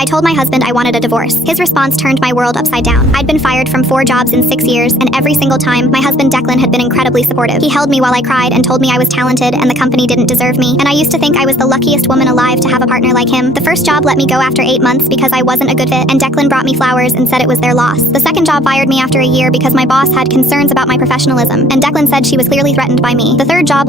I told my husband I wanted a divorce. His response turned my world upside down. I'd been fired from 4 jobs in 6 years, and every single time, my husband Declan had been incredibly supportive. He held me while I cried and told me I was talented and the company didn't deserve me. And I used to think I was the luckiest woman alive to have a partner like him. The first job let me go after 8 months because I wasn't a good fit, and Declan brought me flowers and said it was their loss. The second job fired me after a year because my boss had concerns about my professionalism, and Declan said she was clearly threatened by me. The third job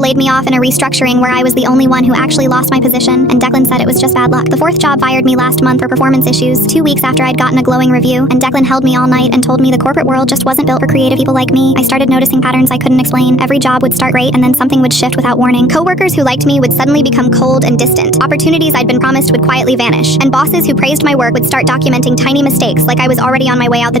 laid me off in a restructuring where I was the only one who actually lost my position, and Declan said it was just bad luck. The fourth job fired me last month for performance issues, 2 weeks after I'd gotten a glowing review, and Declan held me all night and told me the corporate world just wasn't built for creative people like me. I started noticing patterns I couldn't explain. Every job would start great and then something would shift without warning. Coworkers who liked me would suddenly become cold and distant. Opportunities I'd been promised would quietly vanish, and bosses who praised my work would start documenting tiny mistakes like I was already on my way out the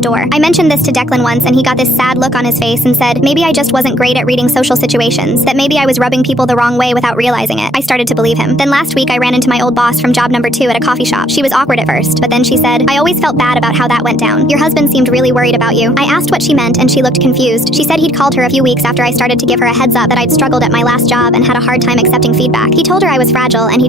door. I mentioned this to Declan once and he got this sad look on his face and said, maybe I just wasn't great at reading social situations, that maybe I was rubbing people the wrong way without realizing it. I started to believe him. Then last week I ran into my old boss from job number 2 at a coffee shop. She was awkward at first, but then she said, I always felt bad about how that went down. Your husband seemed really worried about you. I asked what she meant and she looked confused. She said he'd called her a few weeks after I started to give her a heads up that I'd struggled at my last job and had a hard time accepting feedback. He told her I was fragile and he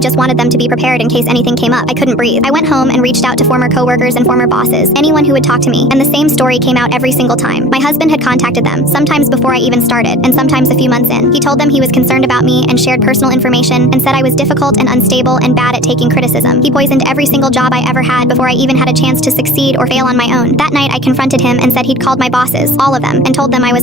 just wanted them to be prepared in case anything came up. I couldn't breathe. I went home and reached out to former coworkers and former bosses, anyone who would talk to me, and the same story came out every single time. My husband had contacted them, sometimes before I even started, and sometimes a few months in. He told them he was concerned about me and shared personal information and said I was difficult and unstable and bad at taking criticism. He poisoned every single job I ever had before I even had a chance to succeed or fail on my own. That night I confronted him and said he'd called my bosses, all of them, and told them I was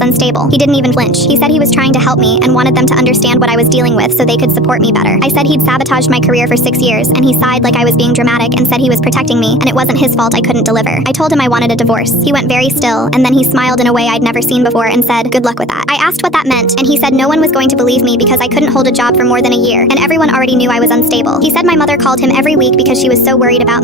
unstable. He didn't even flinch. He said he was trying to help me and wanted them to understand what I was dealing with so they could support me better. I said he'd sabotaged my career for 6 years, and he sighed like I was being dramatic and said he was protecting me and it wasn't his fault I couldn't deliver. I told him I wanted a divorce. He went very still, and then he smiled in a way I'd never seen before and said, good luck with that. I asked what that meant, and he said no one was going to believe me because I couldn't hold a job for more than a year, and everyone already knew I was unstable. He said my mother called him every week because she was so worried about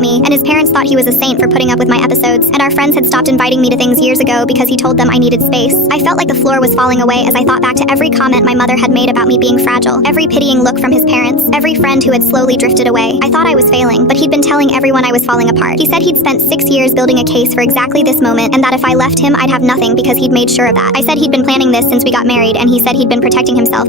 me, and his parents thought he was a saint for putting up with my episodes, and our friends had stopped inviting me to things years ago because he told them I needed space. I felt like the floor was falling away as I thought back to every comment my mother had made about me being fragile, every pitying look from his parents, every friend who had slowly drifted away. I thought I was failing, but he'd been telling everyone I was falling apart. He said he'd spent 6 years building a case for exactly this moment, and that if I left him, I'd have nothing because he'd made sure of that. I said he'd been planning this since we got married, and he said he'd been protecting himself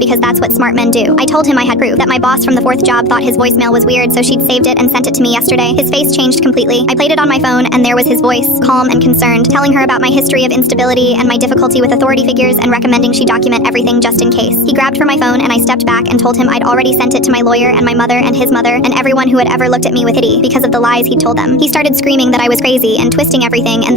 because that's what smart men do. I told him I had proof that my boss from the 4th job thought his voicemail was weird, so she'd saved it and sent it to me yesterday. His face changed completely. I played it on my phone, and there was his voice, calm and concerned, telling her about my history of instability and my difficulty with authority figures and recommending she document everything just in case. He grabbed for my phone, and I stepped back and told him I'd already sent it to my lawyer and my mother and his mother and everyone who had ever looked at me with pity because of the lies he'd told them. He started screaming that I was crazy and twisting everything and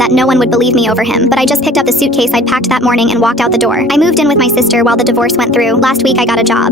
that no one would believe me over him, but I just picked up the suitcase I'd packed that morning and walked out the door. I moved in with my sister while the divorce went through. Last week I got a job.